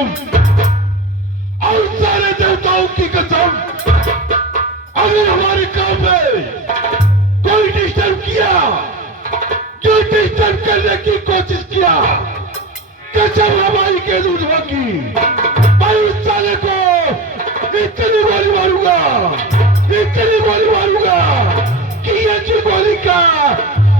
कसम और सारे देवताओं की कसम, अगर हमारे काम में कोई डिस्टर्ब किया, जो डिस्टर्ब करने की कोशिश किया, कसम हमारी के दूध होगी। मैं उस साले को इतनी गोली मारूंगा, इतनी गोली मारूंगा कि ये गोली का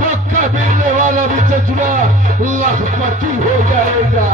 पक्का मिलने वाला भी चचुरा लखपति हो जाएगा।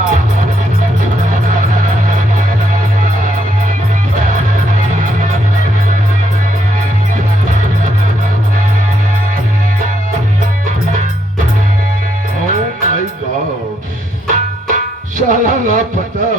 साला लापता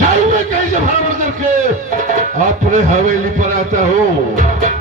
जाऊ मैं कहीं से भाड़ बदल के अपने हवेली पर आता हूँ।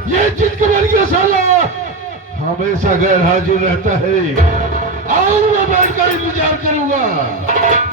ये जिद के बन गया साला हमेशा गैर हाजिर रहता है और मैं बैठकर इंतजार करूंगा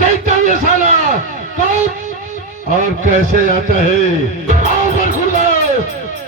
देखता ये साला कब और कैसे आता है। आओ बरखुदा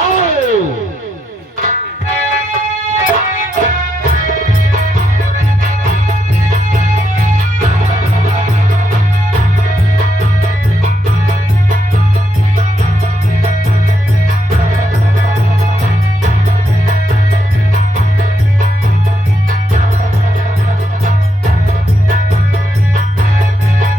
आओ।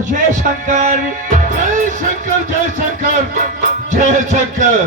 जय शंकर, जय शंकर, जय शंकर, जय शंकर।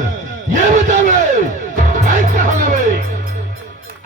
ये बता भाई कहाँ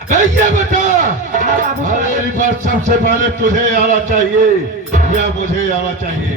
भाई ये बता। मेरी बात सबसे पहले तुझे आना चाहिए या मुझे आना चाहिए?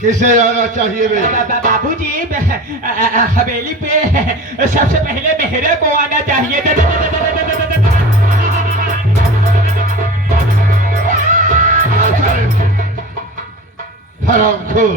किसे आना चाहिए बाबूजी हवेली पे सबसे पहले मेरे को आना चाहिए। हरामखोर,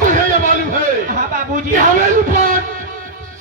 तुझे ये मालूम है? हाँ बाबूजी। हवेली पर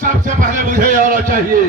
सबसे पहले मुझे आना चाहिए।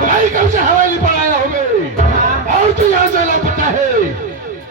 भाई कब से हवेली पर आया हो गई और तू यहाँ से लापता है,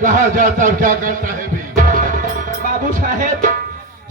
कहाँ जाता और क्या करता है भी? बाबू साहेब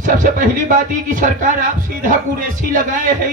सबसे पहली बात ही कि सरकार आप सीधा कुरेसी लगाए है।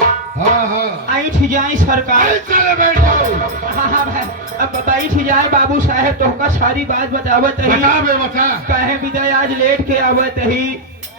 हाँ हाँ आई थी जाए सरकार। चले बैठ जाओ। हाँ हाँ भाई अब बताई थी जाए बाबू साहेब तो का सारी बात बतावत ही। बता कहे विजय आज लेट के आवत ही।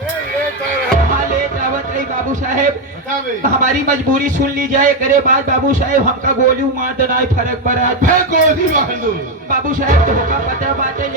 हाँ लेट आवत रही बाबू साहेब। हमारी मजबूरी सुन ली जाए करे बाद बाबू साहेब हमका गोली मार देना फर्क पड़ा। बाबू साहेब तो होगा पता बात है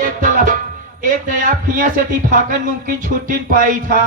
एक दया फिया से फाकन मुमकिन छुट्टी पाई था।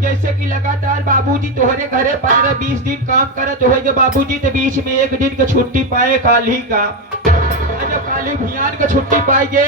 जैसे कि लगातार बाबूजी तोहरे घरे 15-20 दिन काम करत हो बाबूजी तो बीच में एक दिन का छुट्टी पाए काली का। जब काली भियान का छुट्टी पाएंगे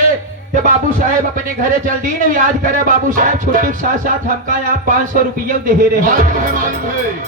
तो बाबू साहेब अपने घरे जल्दी न याद करे। बाबू साहेब छुट्टी के साथ साथ हमका आप 500 रुपया दे रहे हैं।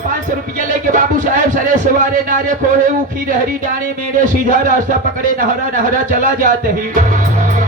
500 रुपया लेके बाबू साहेब सरे सवारे नारे खोहे उखी रहरी डाने मेरे सीधा रास्ता पकड़े नहरा नहरा चला जाते ही।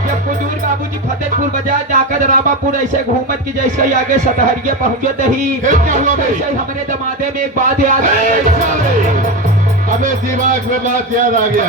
जब कुछ दूर बाबूजी फतेहपुर बाजार जाकर रामापुर ऐसे घूमत की जैसे ही आगे सतहरिया पहुंचते ही वैसे ही हमारे दमादे में एक बात याद आ गई। हमें दिमाग में बात याद आ गया।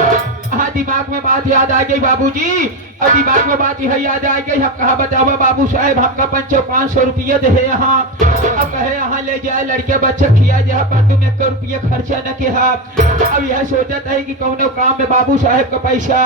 हाँ दिमाग में बात याद आ गई बाबूजी। और दिमाग में बात यह याद आ गई हम कहा बतावा बाबू साहेब हमका 500 रुपया दे यहाँ। अब कहे यहाँ ले जाए लड़के बच्चे खिया जहाँ पर तुम 1 रुपया खर्चा न किया। अब यह सोचता है कि कौन काम में बाबू साहेब का पैसा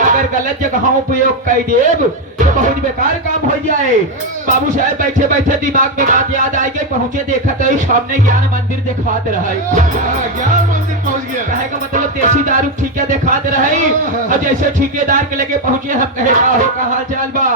अगर गलत जगह उपयोग कर देव तो बहुत बेकार काम हो जाए। बाबू साहेब बैठे बैठे दिमाग में बात याद आ गई। पहुंचे देखा तो सामने ज्ञान मंदिर दिखाते रहे। ज्ञान मंदिर पहुंच गया कहे का मतलब देसी दारू ठीके दिखाते रहे। और जैसे ठेकेदार के लगे पहुंचे हम कहे का हो कहा चाल बा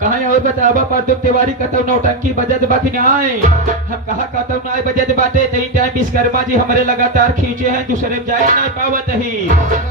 कहा और बतावा प्रदुप तिवारी कतौ नौटंकी बजत बाकी न आए। हम कहा कतौ ना बजत बाते नहीं टाइम विश्वकर्मा जी हमारे लगातार खींचे हैं दूसरे जाए नहीं पावत ही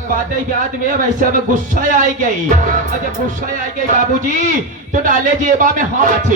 बातें याद में वैसे में गुस्सा आई गई। और जब गुस्सा आई गई बाबूजी तो डाले जेबा में हाथ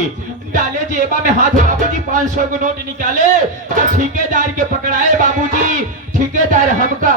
डाले जेबा में हाथ बाबूजी 500 के नोट निकाले और ठेकेदार के पकड़ाए बाबूजी। ठेकेदार हमका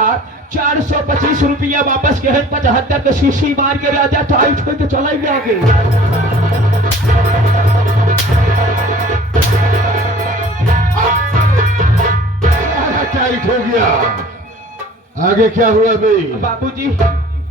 425 रुपया वापस के 75 के शीशी मार के राजा टाइट हो के चला गया आगे। टाइट हो गया। आगे क्या हुआ भाई? बाबूजी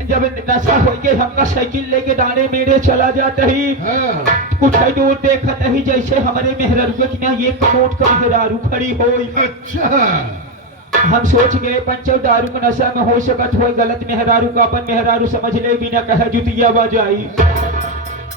जब नशा हो गए हमका साइकिल लेके दाने मेरे चला जाता ही कुछ है दूर देखत ही जैसे हमारे मेहरारू की ना ये कमोट का मेहरारू खड़ी होई। अच्छा हम सोच गए पंचो दारू का नशा में हो सकत हो गलत मेहरारू का अपन मेहरारू समझ ले बिना कहे जुतिया बजाई।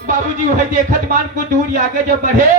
बाबूजी वही देखत मान को दूर आगे जब बढ़े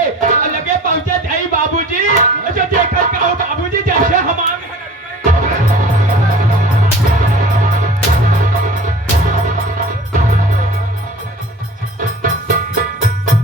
लगे पहुंचे जाई बाबूजी जो देखत का हो बाबूजी जैसे हमारे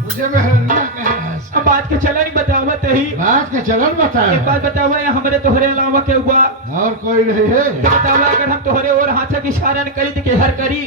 मुझे मेहरानिया कहे बात के चलन बतावत ही। बात के चलन बताया। एक बात बतावा हमारे तोहरे अलावा के हुआ और कोई नहीं है। तो बतावा अगर हम तोहरे और हाथ के इशारा न करी तो केहर करी।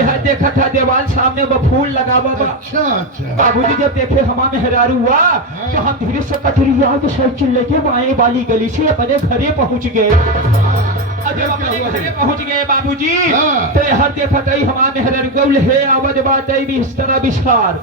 यह देखा था दीवार सामने वो फूल लगावा बा। अच्छा अच्छा बाबूजी जब देखे हमा मेहरारू हुआ तो हम धीरे से कचरिया के साइकिल लेके बाएं वाली गली से अपने घरे पहुंच गए। जब अपने घरे पहुंच गए बाबूजी तो यह देखा था हमा मेहरारू है आवाज बात इस तरह विस्तार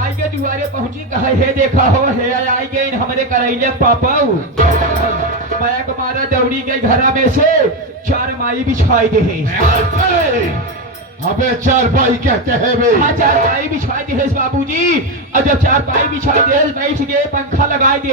आगे दुआरे पहुंची कहे हे देखा हो हे आई गए हमारे करैले पापा माया को मारा दौड़ी गई घरा में से चार माई बिछाई दे। अबे चार पाई कहते हैं बे। हाँ चार पाई बिछाई दे बाबूजी और जब चार पाई बिछाई दे बैठ गए पंखा लगाई दे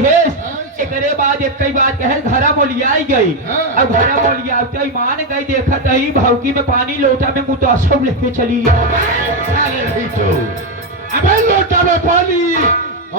एकरे बाद एक कई बात कहे घरा बोलियाई गई अब घरा बोलिया मान गई देखा तही भौकी में पानी लोटा में मुतासब लेके चली अबे लोटा में पानी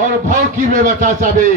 और भौकी में बतासा भी।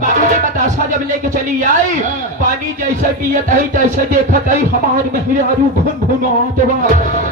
बाबूजी बतासा जब लेके चली आई पानी जैसे पियत है तैसे देखत है हमारे मेहरारू भुन भुनात बा।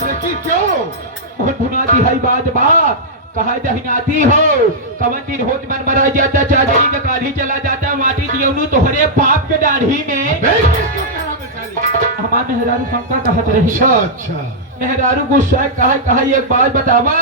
लेकिन क्यों भुन भुनाती है बात बा कहा दहिनाती हो कवन दिन होत मन मरा जाता चादरी का काढ़ी चला जाता माटी दियोनु तोहरे पाप के दाढ़ी में हमारे मेहरारू पंखा कहत रही। अच्छा मेहरारू गुस्सा कहा एक बात बतावा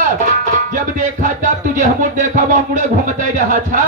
जब देखा तब तुझे हम देखा वह मुड़े घूमता ही रहा था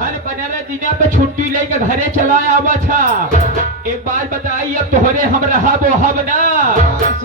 हर 15 दिन पे छुट्टी लेके घरे चला आवा था। एक बात बताई अब तोहरे हम रहा वो हम ना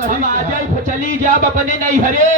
हम आ जाए चली जाब अपने नहीं हरे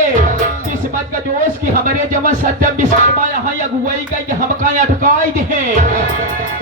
किस्मत का दोस्त की हमारे जमा सत्यम विश्वकर्मा यहाँ अगुवाई गई कि हमका अटकाई दे।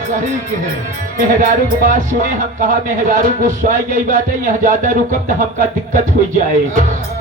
सही कहे मेहरारू की बात सुने हम कहा मेहरारू गुस्सा गई बात है यहाँ ज्यादा रुकम तो हमका दिक्कत हो जाए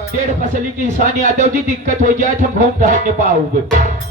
1.5 फसली की इंसान यादव जी दिक्कत हो जाए हम घूम टहल न पाओगे।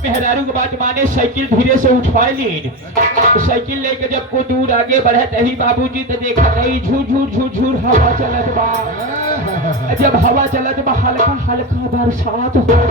मेहरारू की बात माने साइकिल धीरे से उठवा लीन साइकिल लेके जब को दूर आगे बढ़े तही बाबूजी तो देखा नहीं झूर झूर झूर झूर हवा चलत बा। जब हवा चलत बा हल्का हल्का बरसात हो गया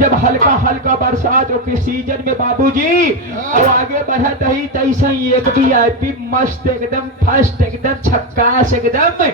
जब हल्का हल्का बरसात के सीजन में बाबूजी और आगे बढ़त ही तैसे एक VIP मस्त एकदम फर्स्ट एकदम छक्कास एकदम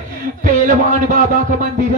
पहलवान बाबा का मंदिर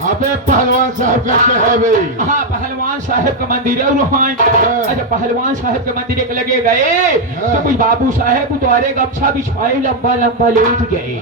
अबे पहलवान साहब कहते हैं भाई। हाँ पहलवान साहब का मंदिर है अच्छा पहलवान साहब के मंदिर के लगे गए तो कुछ बाबू साहब उतारे गमछा बिछाए लंबा लंबा लेट गए।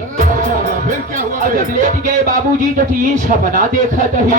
फिर क्या हुआ जब लेट गए बाबूजी तो तीन सपना देखा तही।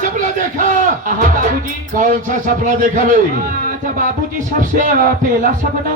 सपना देखा। हाँ बाबूजी कौन सा सपना देखा भाई। अच्छा बाबूजी सबसे पहला सपना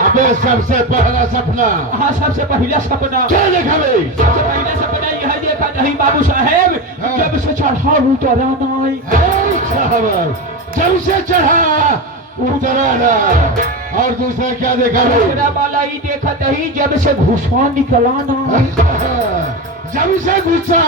अबे सबसे पहला सपना। हाँ सबसे पहला सपना क्या देखा भाई। सबसे पहला सपना यह देखा नहीं बाबू साहेब जब से चढ़ा उतरा नहीं जब से चढ़ा उतरा ना। और दूसरा क्या देखा भाई। दूसरा वाला ही देखा नहीं जब से घुसा निकला ना। जब से घुसा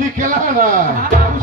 निकला ना।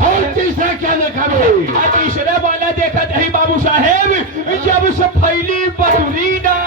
और तीसरा क्या देखा भाई। तीसरा वाला देखा नहीं बाबू साहेब जब से फैली बटुरी ना।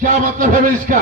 क्या मतलब है भाई इसका।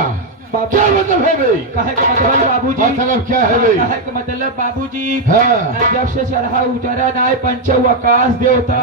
क्या मतलब है भाई। कहे का मतलब बाबूजी मतलब क्या है भाई। कहे का मतलब बाबूजी हाँ। जब से चढ़ा उतरा ना पंचव आकाश देवता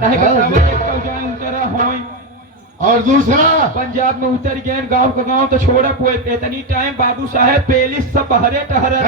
नहीं उतरा हो। और दूसरा पंजाब में उतर गए गांव का गांव तो छोड़ा कोई इतनी टाइम बाबू साहेब पेलिस सब बहरे टहरा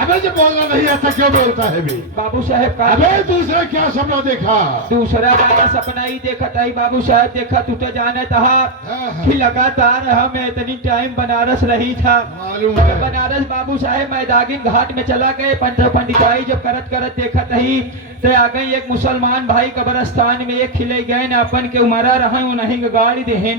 अब अबे जब बोलना नहीं आता क्यों बोलता है भी? बाबू साहेब का अबे दूसरा क्या सपना देखा? दूसरा वाला सपना ही देखा था बाबू साहेब। देखा तू तो जाने था हाँ। कि लगातार हमें इतनी टाइम बनारस रही था। मालूम है। बनारस बाबू साहेब मैं दागिन घाट में चला गए, पंडिताई जब करत करत देखा थी तो आ गई एक मुसलमान भाई कब्रस्तान में एक खिले गए न अपन के उमरा रहे वो नहीं गाड़ी देहन।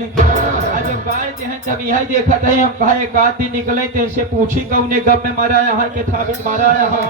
जब गाड़ी देहन तब यही देखा था हम कहा एक आध दिन निकले तो इनसे पूछी कौने गप में मरा यहाँ के थाबित मारा यहाँ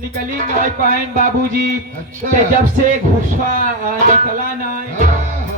निकली नहीं पाए बाबूजी। अच्छा। ते जब से घुसा निकला नहीं।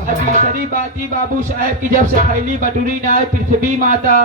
अब दूसरी बात ही बाबू साहेब की जब से फैली बटुरी ना पृथ्वी माता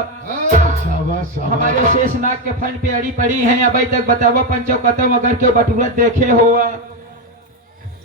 शाबाश हमारे शेषनाग के फन पे अड़ी पड़ी हैं। अभी तक बताओ पंचो कतम अगर क्यों बटुरत देखे हुआ।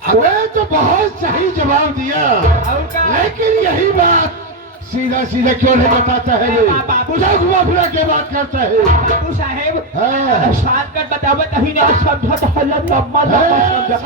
अबे तो बहुत सही जवाब दिया, और का लेकिन यही बात सीधा सीधा क्यों नहीं बताता है रे? बाबू सब घुमा फिरा के बात करता है। बाबू साहेब हाँ। शॉर्टकट बताओ तभी ना समझा तो हल्ला लम्बा लम्बा समझा।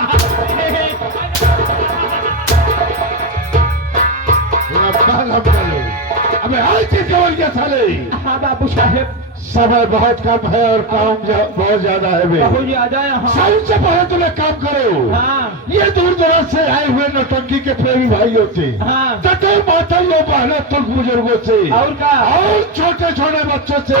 अबे आज के केवल क्या साले? हाँ बाबू साहेब समय बहुत कम है और काम बहुत ज्यादा है बे। बहुत ज्यादा है। हाँ सबसे पहले तुम्हें काम करो। हाँ ये दूर दराज से आए हुए नौटंकी के प्रेमी भाइयों से, हाँ तटे माता लो बहनों तुम बुजुर्गों से और का और छोटे छोटे बच्चों से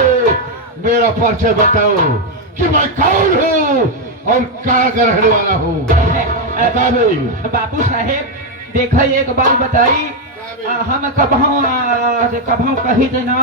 मेरा परिचय बताओ कि मैं कौन हूँ और कहाँ का रहने वाला हूँ। बता दे बाबू साहेब देखा एक बात बताई हम कभों कही देना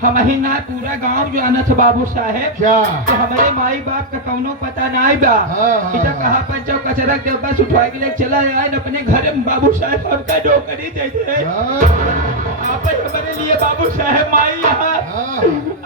हम ही ना पूरा गांव जो आना था बाबू साहेब क्या? तो हमारे माई बाप का कौनो पता नहीं बा। हाँ। इधर कहा पंचो कचरा के बस उठवा के लेके चला आए न अपने घर में बाबू साहेब हमका नौकरी दे दे। आप ही हमारे लिए बाबू साहेब माई यहाँ,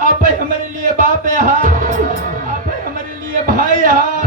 आप ही हमारे लिए बाप यहाँ, आप ही हमारे लिए भाई यहाँ,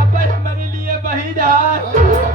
आप ही हमारे लिए बहन यहाँ,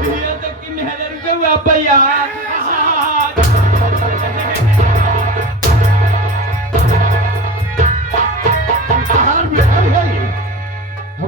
यहाँ तक की मेहनत के आप यहाँ।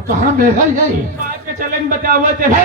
कहाँ में है यही? बात के चलन बतावत है।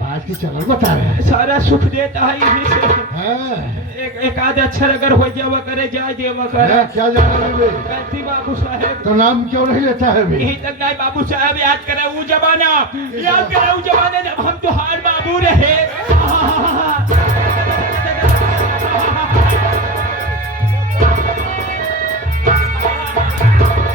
बात की चलन बता रहे हैं। सारा सुख देता है यही से। हाँ। एक आध अक्षर अगर हो जावा करे जाए देवा करे। क्या जाना बे? कहती बाबू साहेब तो नाम क्यों नहीं लेता है बे? यही तक नहीं बाबू साहेब याद करे वो जमाना, याद करे वो जमाना जब हम तुहार बाबू रहे।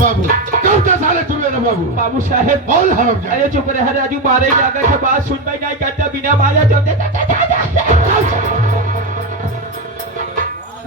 बाबू कब तक साले तुम मेरा बाबू? बाबू साहेब बोल हम अरे चुप रहे राजू मारे जाकर के बात सुन में नहीं करता बिना माया चलते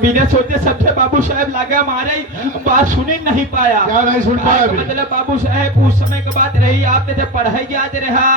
बिना सोचे सबसे बाबू साहेब लगा मारे बात सुन नहीं पाया। क्या नहीं सुन पाया? मतलब बाबू साहेब उस समय की बात रही आपने जब पढ़ाई याद रहा।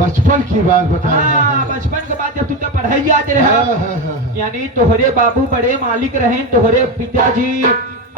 बचपन की बात बता रहे हैं। हाँ बचपन के बाद जब तू तो पढ़ाई याद रहा। हाँ। यानी तोहरे बाबू बड़े मालिक रहे तोहरे पिताजी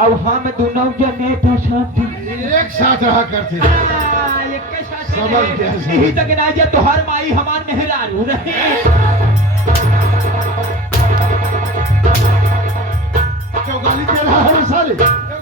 और हम दोनों जने तो एक साथ रहा करते थे। एक के साथ समझ गया, समझ यही तक ना जे तोहर माई हमार मेहरारू रहे। क्यों गाली दे रहा है साले? क्यों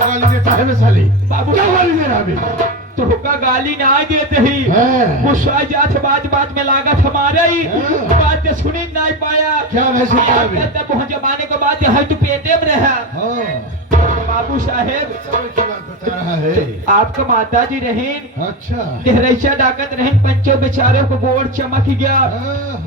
गाली देता है साले? बाबू क्या गाली दे रहा है? तो का गाली ना देते ही हाँ। गुस्सा जात बात में लागत हमारे ही हाँ। बात के सुनी नहीं पाया। क्या नहीं सुन पाया? तब वहाँ जमाने के बाद है तू पेटे में रहा। बाबू साहेब की बात बता रहा है। आपका माता जी रहें अच्छा। देहरैसा डाकत रहें पंचों बेचारों को गोड़ चमक गया।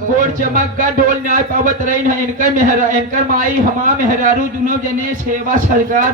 गोड़ चमक का डोल न्याय पावत रही इनकर माई हमा मेहरारू दोनों जने सेवा सरकार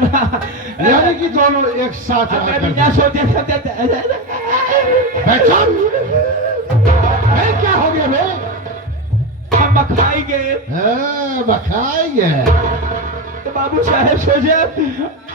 यानी कि दोनों एक साथ रहा करते बिना सोचे समझे क्या हो गया बे? हम बखाई गए। बखाई गए। तो बाबू साहेब सोचे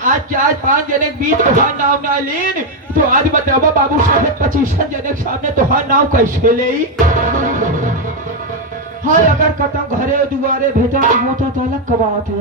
आज 4-5 जने के बीच तुहार नाम ना लीन तो आज बताओ बाबू साहेब 25 जने के सामने तुहार नाम कैसे ले? हाँ अगर कतम घरे दुआरे भेजा होता तो अलग का बात है।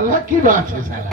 अलग की बात है साला।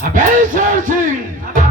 अबे सर सिंह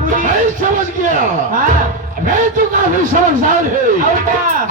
मैं समझ गया। मैं तो काफी समझदार है।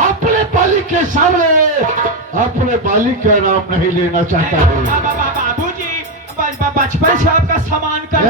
अपने मालिक के सामने अपने मालिक का नाम नहीं लेना चाहता हूँ। बाबू जी बचपन से आपका सामान कर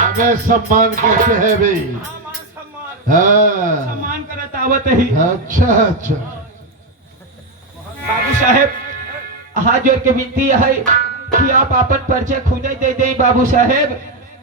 हमें सम्मान कहते हैं भाई। हाँ सम्मान करत आवत ही। अच्छा अच्छा बाबू साहेब हाथ जोड़ के विनती है कि आप अपन परिचय खुदे दे दें। बाबू साहेब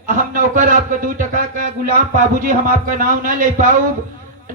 हम नौकर आपका 2 टका का गुलाम बाबूजी, हम आपका नाम ना ले पाऊ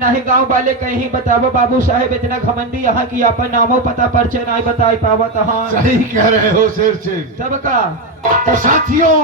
ना ही गांव वाले कहीं बतावो। बाबू साहेब इतना घमंडी यहाँ की अपन नामो पता परिचय नहीं बताई पावत। हाँ सही कह रहे हो शेर सिंह। सबका तो साथियों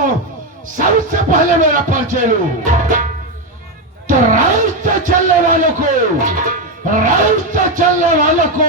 सबसे पहले मेरा परिचय लो। तो रास्ता चलने वालों को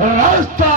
रास्ता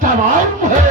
तमाम है।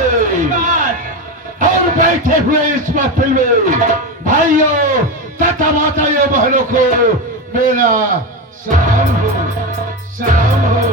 और बैठे हुए इस महफिल में भाइयों तथा माताओं बहनों को मेरा सलाम हो, सलाम हो।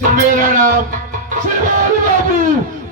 तो मेरा नाम श्रीमान बाबू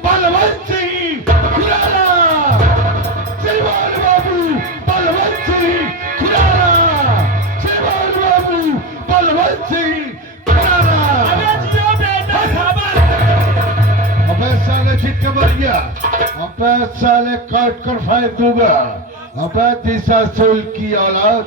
बलवंत सिंह खुराना, श्रीमान बाबू बलवंत सिंह खुराना, श्रीमान बाबू बलवंत सिंह खुराना। अबे साले चिट्टे मर गया, अबे साले काट कर फेंक दूंगा। अबे तीसरा सोल की औलाद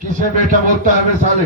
किसे बेटा बोलता है बे साले?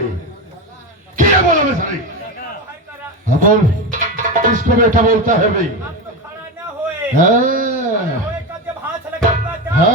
क्या बोला बे साले? हाँ बोल, किसको बेटा बोलता है भाई? हाँ हाँ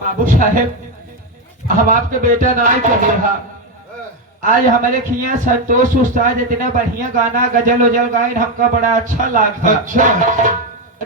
बाबू साहेब हम आपके बेटा ना ही कर रहा। आज हमारे खिया संतोष उस्ताद इतना बढ़िया गाना गजल उजल गाए हमका बड़ा अच्छा लगा। अच्छा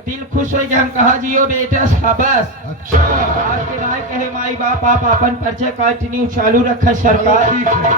दिल खुश हो गया। हम कहा जियो बेटा शाबाश। अच्छा आज के राय कहे माई बाप आप अपन परिचय कंटिन्यू चालू रखे सरकार। ठीक है।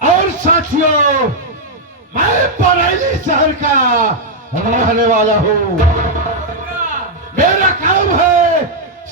और साथियों मैं बरेली शहर का रहने वाला हूँ। मेरा काम है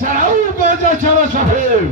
चढ़ाऊ गांजा चढ़ा सफेद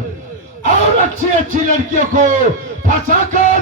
और अच्छी अच्छी लड़कियों को फंसाकर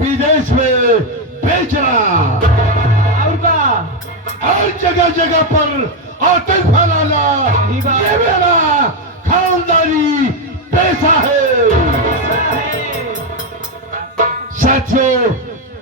विदेश में बेचना और का और जगह जगह पर आतंक फैलाना ये मेरा खानदानी पैसा है। साथियों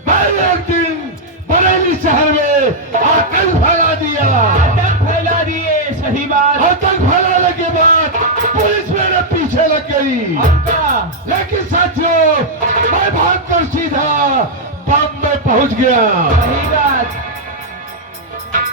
मैं एक दिन बरेली शहर में आतंक फैला दिया। आतंक फैला दिए। सही बात। आतंक फैलाने के बाद पुलिस मेरे पीछे लग गई। और का लेकिन साथियों मैं भागकर सीधा बॉम्बे पहुंच गया। सही बात।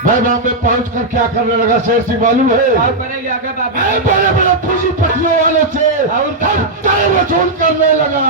मैं बॉम्बे पहुंचकर क्या करने लगा शेर सिंह मालूम है? और करेंगे आगे बाबू। मैं बड़े बड़े पूंजीपतियों वालों से हफ्ता वसूल करने लगा।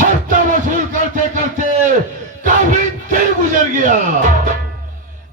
हफ्ता वसूल करते करते काफी दिन गुजर गया।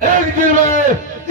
एक दिन मैं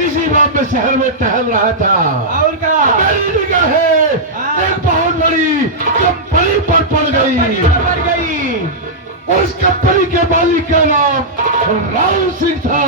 इसी बॉम्बे शहर में टहल रहा था। और का मेरी निगाह एक बहुत बड़ी कंपनी पर पड़ गई। मर गई। उस कंपनी के मालिक का नाम राम सिंह था।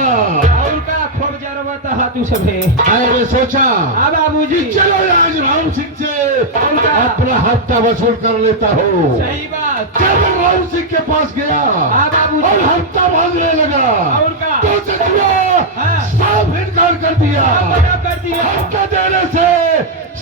और का खूब जरूरत है तू सभे। मैंने सोचा हाँ बाबूजी। चलो आज राम सिंह से और का अपना हफ्ता वसूल कर लेता हूँ। सही बात। जब मैं राम सिंह के पास गया हाँ बाबूजी। और हफ्ता मांगने लगा और का तो सचुआ हाँ। साफ इनकार कर दिया। मना कर दिया। हफ्ता देने से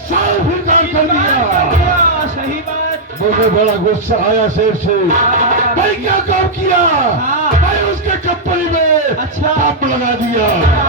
साफ इनकार कर दिया। सही बात। मुझे बड़ा गुस्सा आया शेर से। हाँ, मैं क्या काम किया? हाँ। मैं उसके कंपनी में अच्छा। बम लगा दिया।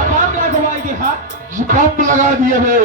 बाप लगवाई दी। हाँ बम लगा दिया मैं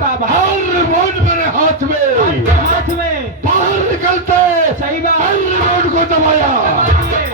बाबा। और रिमोट मेरे हाथ में। हाथ में बाहर निकलते सही बात। मैं रिमोट को दबाया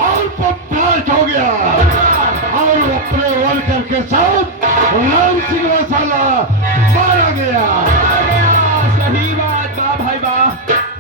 और बम ब्लास्ट हो गया और अपने वर्कर के साथ राम सिंह मसाला मारा गया। सही बात बा भाई बा।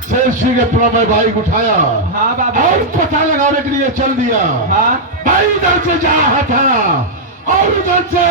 शेर सिंह ने अपना मैं बाइक उठाया हाँ बाबा। और पता लगाने के लिए चल दिया। हाँ मैं इधर से जा रहा था और उधर से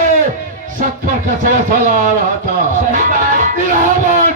70 का सवाल आ रहा था। सही बात। इलाहाबाद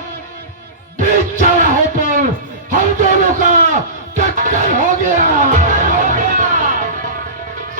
बीच चौराहों पर हम दोनों का टक्कर हो गया।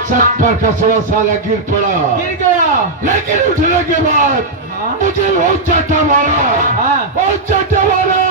70 का सवाल गिर पड़ा गिर गया। लेकिन उठने के बाद हाँ। मुझे बहुत चाटा मारा। हाँ। बहुत चाटा मारा।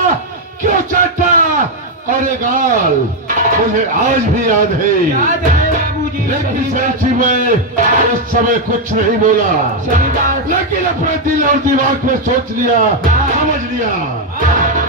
क्यों चाटा? अरे गाल मुझे आज भी याद है। याद है बाबूजी। लेकिन सही बात। सच्ची मैं उस समय कुछ नहीं बोला। सही बात। लेकिन अपने दिल और दिमाग में सोच लिया, समझ लिया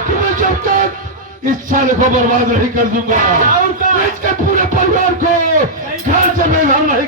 कि मैं जब तक इस साल को बर्बाद नहीं कर दूंगा और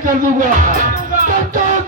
कर दूंगा। तब तक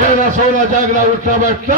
मेरा सोना जागना उठना बैठना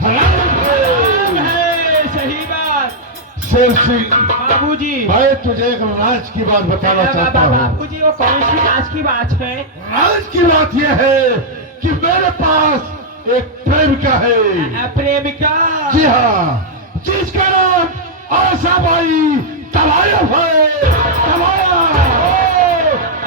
हराम है। सही बात शेर सिंह बाबूजी। मैं तुझे एक राज की बात बताना चाहता हूँ। बाबूजी वो कौन सी राज की बात है? राज की बात यह है कि मेरे पास एक प्रेमिका है। प्रेमिका? जी हाँ, जिसका नाम आशाबाई तवायफ है।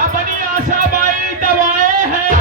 अपनी आशाबाई दवाए हैं।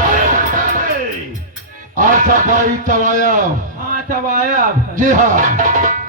आशाबाई तवायफ। हाँ तवायफ। जी हाँ,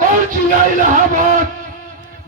और जिला इलाहाबाद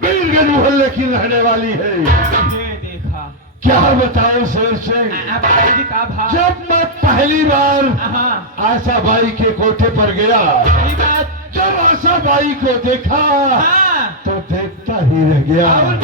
मीरगंज मोहल्ले की रहने वाली है। ये देखा। क्या बताऊं शेर सिंह, बाबूजी का भाव। जब मैं पहली बार हाँ आशाबाई के कोठे पर गया, सही बात। जब आशाबाई को देखा हाँ तो देखता ही रह गया। और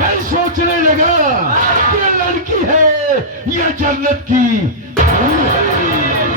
मैं सोचने लगा ये लड़की है या जन्नत की फूल है।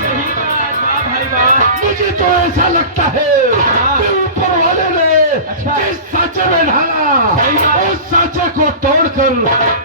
सही बात। वाह भाई वाह। मुझे तो ऐसा लगता है हाँ। कि ऊपर वाले ने अच्छा। जिस सांचे में ढाला सही बात। उस सांचे को तोड़कर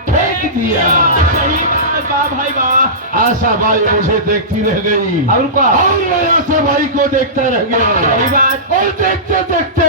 फेंक दिया। सही बात। वाह भाई वाह। आशाबाई मुझे देखती रह गई और क्या? और मैं आशाबाई को देखता रह गया। सही बात। और देखते देखते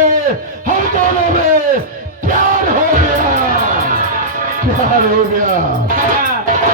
हम दोनों में प्यार हो गया। प्यार हो गया।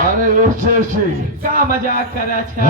अरे वो शेर सिंह, क्या मजाक करा था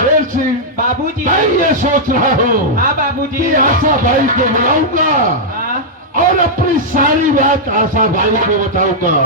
शेर सिंह, बाबूजी। मैं ये सोच रहा हूँ हाँ बाबूजी। कि आशाबाई को बुलाऊंगा हाँ और अपनी सारी बात आशाबाई को बताऊंगा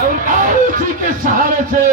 और उसी के सहारे से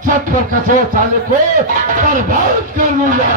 छत पर कचरा साले को बर्बाद कर लूंगा।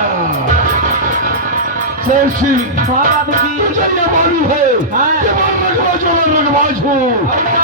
शेर सिंह, हाँ बाबूजी। तुझे ये मालूम है हाँ। कि मैं रगबाज हूँ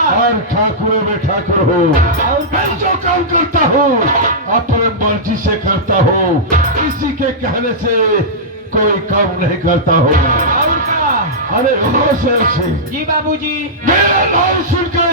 और ठाकुर में ठाकुर हूँ। मैं जो काम करता हूँ अपने मर्जी से करता हूँ, किसी के कहने से कोई काम नहीं करता हूँ। और क्या? अरे हो शेर सिंह, जी बाबूजी। मेरा नाम सुनकर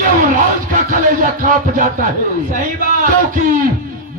यमराज का कलेजा कांप जाता है, सही बात। क्योंकि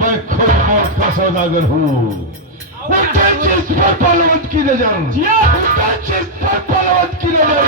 मैं खुद मौत का सौदागर हूँ। जिस पर बलवंत की नजर, जिस पर बलवंत की नजर,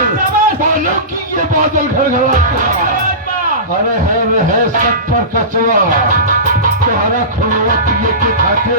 बालों की ये बादल घड़घड़ाता। अरे है सब पर कचवा, तुम्हारा खुलवा पिए के खाते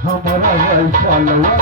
हमारा वैसा लवा।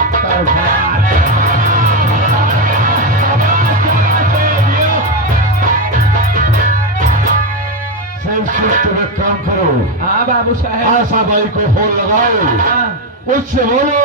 तुम एक काम करो, हाँ बाबू साहब। आशाबाई को फोन लगाओ, हाँ उससे बोलो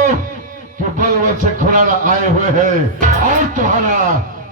कि बलवंत से खुराना आए हुए हैं और तुम्हारा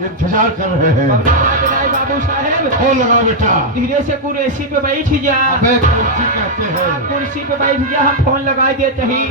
इंतजार कर रहे हैं। बाबू साहब फोन लगाओ बेटा। धीरे से कुर्सी पे बैठ जा। अबे कुर्सी कहते हैं। कुर्सी पे बैठ जा, हम फोन लगा देते ही।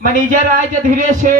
मैनेजर आए जो धीरे से।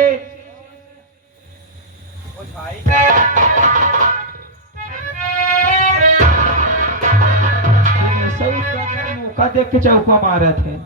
मौका देख के चौका मारा थे।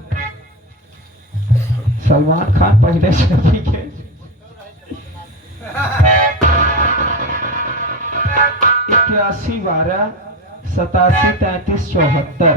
सलमान खान पहले से ठीक है। 81 12 87 33 74।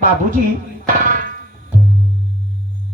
बाबूजी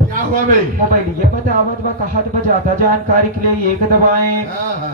क्या हुआ भाई? मोबाइल ये बतावत बा कहा तो ज्यादा जानकारी के लिए 1 दबाएं,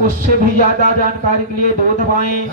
उससे भी ज्यादा जानकारी के लिए 2 दबाएं,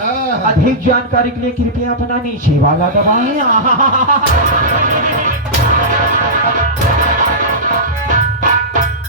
अधिक जानकारी के लिए कृपया अपना नीचे वाला दबाएं।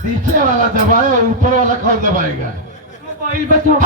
नीचे वाला दबाए और ऊपर वाला कौन दबाएगा? मोबाइल बताओ।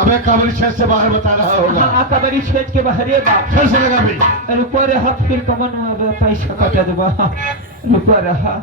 अबे कमरी छत से बाहर बता रहा होगा। हाँ कबरी छेद के बाहर बाप फिर से लगा भाई। रुको रहा फिर कमन पैसा कटा दबा। रुको रहा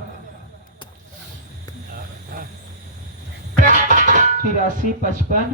83 55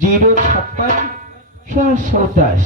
056 410।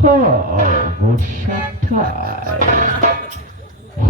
Oh,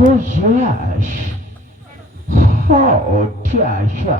oh yes. Oh, Joshua.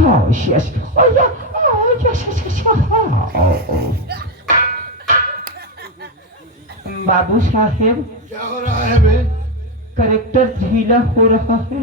Oh, yes. Oh, yeah. Oh, yes, yes, yes, yes. Oh. बाबू साहेब क्या हो रहा है बे? करेक्टर ढीला हो रहा है।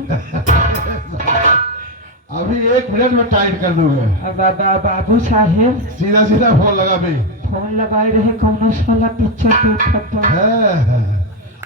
अभी 1 मिनट में टाइट कर दूंगा। बाबू साहेब सीधा सीधा फोन लगा बे। फोन लगाए रहे कौन साला पिक्चर देखता है।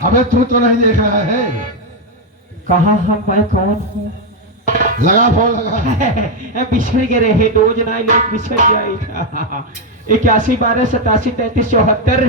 अबे तू तो नहीं देख रहा है। कहाँ हम मैं कौन हूँ? लगा फोन लगा। बिछड़ गए रहे 2 जना लोग बिछड़ जाए था। 81 12 87 33 74।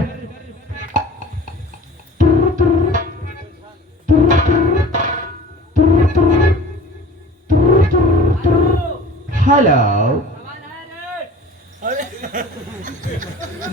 हेलो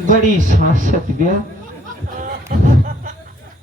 बड़ी सांसत गया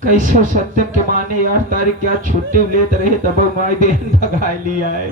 कैसे सत्यम के माने यार तारी क्या छुट्टी लेते रहे तब माई बहन भगा लिया है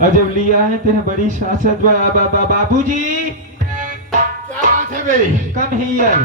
और जब लिया है तेरे बड़ी सांसत बाबूजी क्या बात है मेरी? कम हियर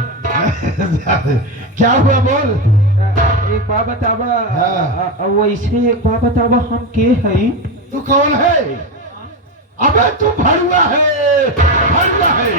क्या हुआ बोल। एक बात बतावा। हाँ। वैसे एक बात बतावा हम के है? तू कौन है? अबे तू भड़ुआ है, भड़ुआ है।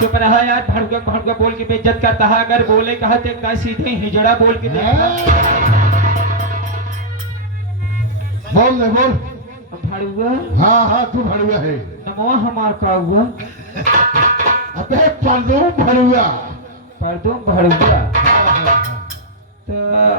चुप रहा यार। भड़ुआ भड़ुआ बोल के बेइज्जत करता है। अगर बोले कहा तो सीधे हिजड़ा बोल के देखा। बोल दे बोल। भड़ुआ? हाँ हाँ तू भड़ुआ है। नमवा हमार का हुआ? अबे परदूम भड़ुआ। परदूम भड़ुआ। तो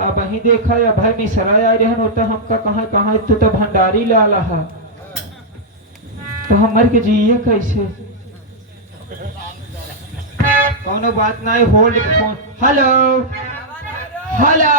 अब वही देखा या भाई मिसरा आए रहे होता हमका कहाँ कहाँ तो भंडारी लाला है तो हमारे के जिये कैसे? कौनो बात नहीं। Hold phone. हेलो हेलो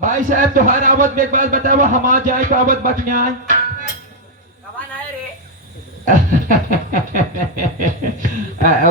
भाई साहब तुहार आवत में एक बात बताओ। हम आ जाए तो आवत बच जाए।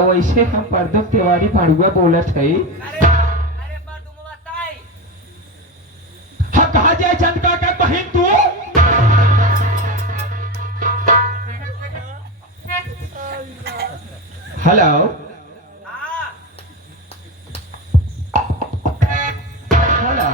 वैसे हम परदुम तिवारी भड़ुआ बोलत है। हम कहा जाए चंद का बहन तू? हेलो हेलो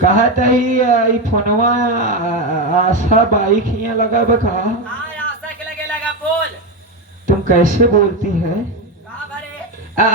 कहत है फोनवा आशा बाइक यहाँ लगा बका। आशा के लगे लगा बोल। तुम कैसे बोलती है? कहाँ भरे?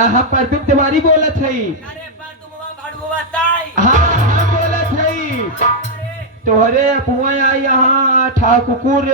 हम परदुम तिवारी बोलत है। अरे पर तुम भड़ुआ ताई। हाँ बोलत है। भरे तोहरे अपुआ आई यहाँ ठाकुर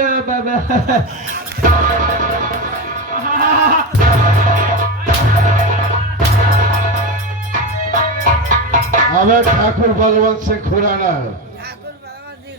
अबे ठाकुर बलवंत सिंह खुराना। ठाकुर भगवान जी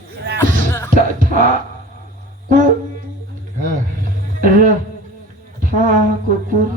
ठाकुर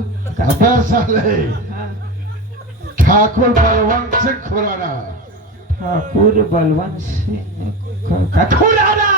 अबे साले ठाकुर बलवंत सिंह खुराना। ठाकुर बलवंत सिंह खुराना।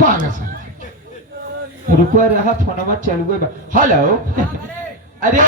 पागल साले। रुको रहा फोनमा चलुए। हेलो अरे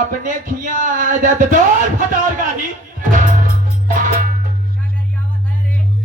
अपने खिया दौड़ फटार गाड़ी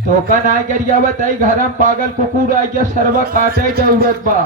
तो का ना गरियावत आई घर में पागल कुकुर आई गया सरवा काटे जरूरत बा।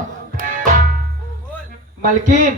मलकिन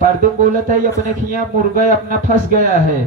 परदुम बोलत है अपने खिया मुर्गा अपना फंस गया है।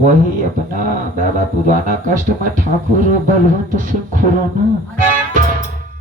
वही अपना बाबा पुराना कस्टमर ठाकुर बलवंत सिंह खुराना।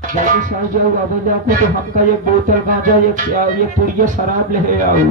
जल्दी से जाओ आवे जाको तो हमका एक बोतल गांजा एक पुड़िया शराब ले आओ।